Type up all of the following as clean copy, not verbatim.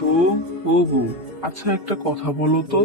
বউ, ও বউ, আচ্ছা একটা কথা বলো তো,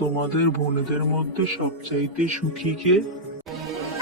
তোমাদের বোনেদের মধ্যে সবচাইতে সুখী কে?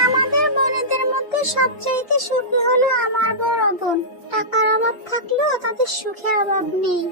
আমাদের বোনেদের মধ্যে সবচাইতে সুখী হলো আমার বড় বোন। টাকার অভাব থাকলেও তাদের সুখের অভাব নেই।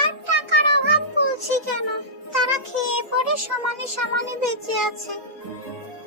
আর টাকার অভাব বলছি কেন, তারা খেয়ে পরে সমানে সমানে বেঁচে আছে,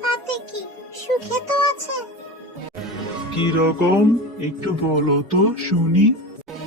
তাতে কি সুখে তো আছে। কি রকম একটু বলো তো শুনি।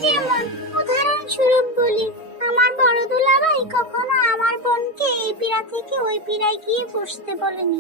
যেমন উদাহরণস্বরূপ বলি, আমার বড় দুলাভাই কখনো আমার বোনকে এই পীড়া থেকে ওই পীড়ায় গিয়ে বসতে বলেনি।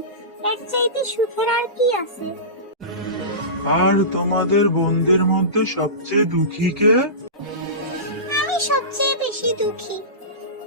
এর চাইতে সুখের আর কি আছে? আর তোমাদের বোনদের মধ্যে সবচেয়ে দুঃখী কে? আমি সবচেয়ে বেশি দুঃখী।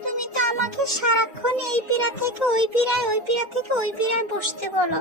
তুমি তো আমাকে সারাক্ষণ এই পীড়া থেকে ওই পীড়ায়, ওই পীড়া থেকে ওই পীড়ায় বসতে বলো।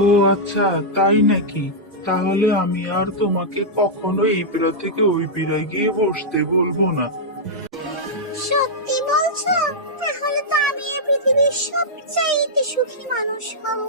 ও আচ্ছা, তাই নাকি? তাহলে আমি আর তোমাকে কখনো এই পীড়া থেকে ওই পীড়ায় গিয়ে বসতে বলবো না। সত্যি বলছো? তাহলে তো আমি এই পৃথিবীর সবচাইতে সুখী মানুষ হব।